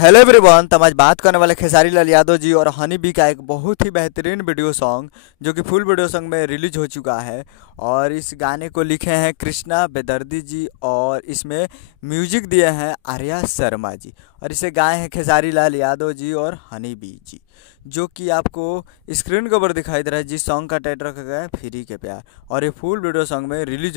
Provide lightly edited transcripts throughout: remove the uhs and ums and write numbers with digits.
Hello everyone. तो हम आज बात करने वाले खेसारी लाल यादव जी और हनी बी का एक बहुत ही बेहतरीन वीडियो सॉन्ग जो कि फुल वीडियो सॉन्ग में रिलीज हो चुका है। और इस गाने को लिखे हैं कृष्णा बेदर्दी जी और इसमें म्यूजिक दिए हैं आर्या शर्मा जी और इसे गाए हैं खेसारी लाल यादव जी और हनी बी जी। जो कि आपको स्क्रीन के ऊपर दिखाई दे रहा है। जिस सॉन्ग का टाइटल रखा गया है फ्री के प्यार और ये फुल वीडियो सॉन्ग में रिलीज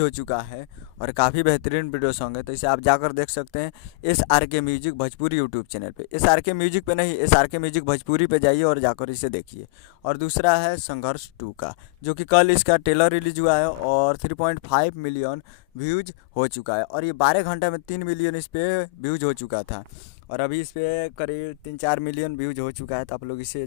हो चुका है और काफ़ी बेहतरीन वीडियो सॉन्ग है। तो इसे आप जाकर देख सकते हैं SRK music Bhojpuri YouTube channel पे। SRK म्यूजिक पे नहीं, SRK म्यूजिक भोजपुरी पे जाइए और जाकर इसे देखिए। और दूसरा है संघर्ष 2 का, जो कि कल इसका ट्रेलर रिलीज हुआ है और 3.5 मिलियन व्यूज हो चुका है और ये 12 घंटे में 3 मिलियन इस पर व्यूज हो चुका था और अभी इस पर करीब 3-4 मिलियन व्यूज हो चुका है। तो आप लोग इसे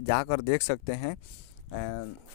जाकर देख सकते हैं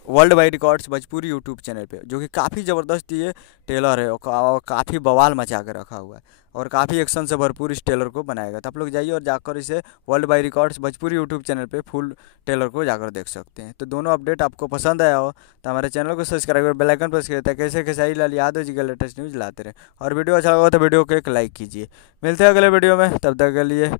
world wide records Bhojpuri YouTube channel पे, जो कि काफ़ी ज़बरदस्त ये टेलर है और काफ़ी बवाल मचा कर रखा हुआ है और काफ़ी एक्शन से भरपूर इस टेलर को बनाएगा। तो आप लोग जाइए और जाकर इसे world wide records Bhojpuri YouTube channel पे फुल टेलर को जाकर देख सकते हैं। तो दोनों अपडेट आपको पसंद आया हो तो हमारे चैनल को सब्सक्राइब कर बेल आइकन प्रेस करें ताकि कैसे खेसारी लाल यादव जी का लेटेस्ट न्यूज़ लाते रहे। और वीडियो अच्छा लगा तो वीडियो को एक लाइक कीजिए। मिलते हैं अगले वीडियो में, तब तक के लिए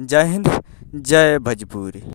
जय हिंद जय भोजपुरी।